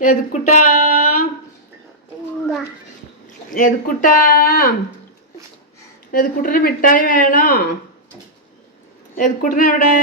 എതുക്കുട്ടാ എതുക്കുട്ടാ എതുക്കുട്ടന് മിഠായി വേണോ? എതുക്കുട്ടന് എവിടെ?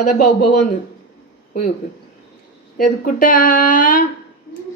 അതാ ബൗബ വന്ന് പോയി. എതുക്കുട്ടാ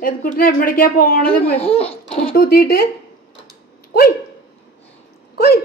എതുക്കുട്ടന് എവിടേക്കാ പോണത്? കുട്ടൂത്തിട്ട് കൊയ് കൊയ്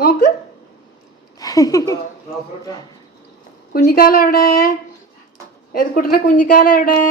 നോക്ക്. കുഞ്ഞിക്കാലം എവിടെ? എതുക്കുട്ടൻ്റെ കുഞ്ഞിക്കാലം എവിടെ?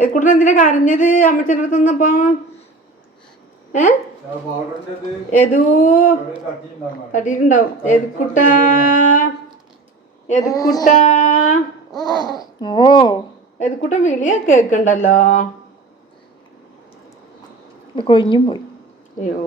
എതുക്കുട്ടൻ എന്തിനാ കരഞ്ഞത് അമ്മച്ചൻ്റെ അടുത്ത് നിന്നപ്പോ? ഏതൂ തട്ടിയിട്ടുണ്ടാവും. എതുക്കുട്ടാ എതുക്കുട്ടാ ഓ എതുക്കുട്ടൻ വിളിയൊക്കെ കേൾക്കണ്ടല്ലോ. കൊഞ്ഞും പോയി. അയ്യോ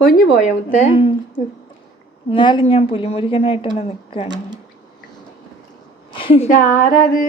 കൊഞ്ഞു പോയോ മുത്തേ? എന്നാലും ഞാൻ പുലിമുരുകനായിട്ട് തന്നെ നിൽക്കുകയാണ്. ഇതാരത്?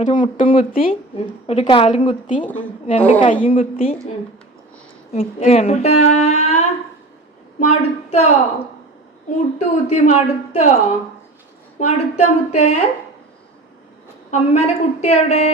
ഒരു മുട്ടും കുത്തി, ഒരു കാലും കുത്തി, 2 കൈയും കുത്തി നിൽക്കുകയാണ്. മടുത്തോ? മുട്ടുകുത്തി മടുത്തോ? മടുത്തോ മുത്തേ? അമ്മേന്റെ കുട്ടി എവിടെ?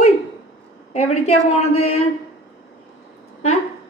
ഉയ് എവിടേക്കാ പോണത്?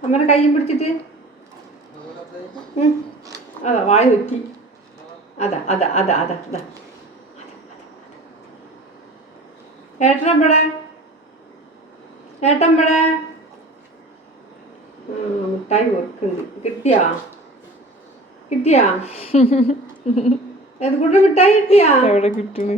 അമ്മേടെ കയ്യും പിടിച്ചിട്ട് അതാ വായ കുറ്റി. അതാ അതാ അതാ അതാ അതാ ഏട്ടനെവിടെ? ഏട്ടൻപടെ മിഠായി കൊടുക്കുന്നുണ്ട്. കിട്ടിയാ കിട്ടിയാ എതുകൂടെ മിഠായി കിട്ടിയാ? എവിടെ കിട്ടണ്?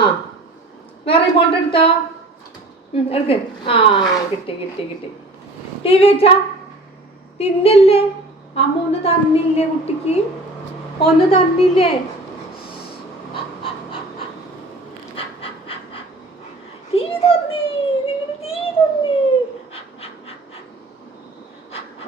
ആ വേറെ റിമോട്ട് എടുത്തോ? എടുക്ക്. ആ കിട്ടി കിട്ടി കിട്ടി. ടി വി വെച്ചാ തിന്നല്ലേ? അമ്മ ഒന്ന് തന്നില്ലേ കുട്ടിക്ക്? ഒന്ന് തന്നില്ലേ?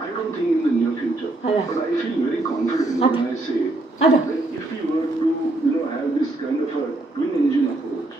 I don't think in the near future, but I feel very confident when I say that if we were to, have this kind of a twin engine approach.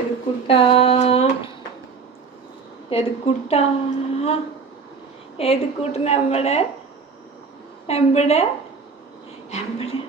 എതുക്കുട്ടാ എതുക്കുട്ടാ എതുക്കുട്ടൻ എവിടെ? എവിടെ? എവിടെ?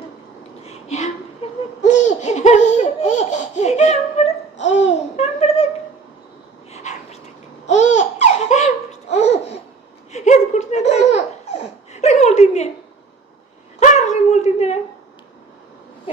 റിമോട്ടിന്റെ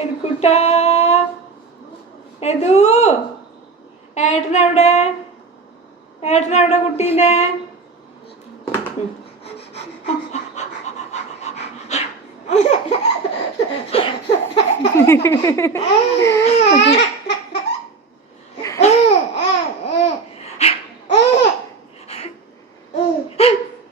എതുക്കുട്ടാ എതു ഏട്ടനെവിടെ? ഏട്ടനെവിടെ കുട്ടീനെ?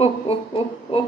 ഓ ഓ ഓ ഓ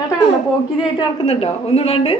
ഏട്ടാ കണ്ടോ പോക്കിരിയായിട്ട് നടക്കുന്നുണ്ടോ? ഒന്നുമില്ലാണ്ട്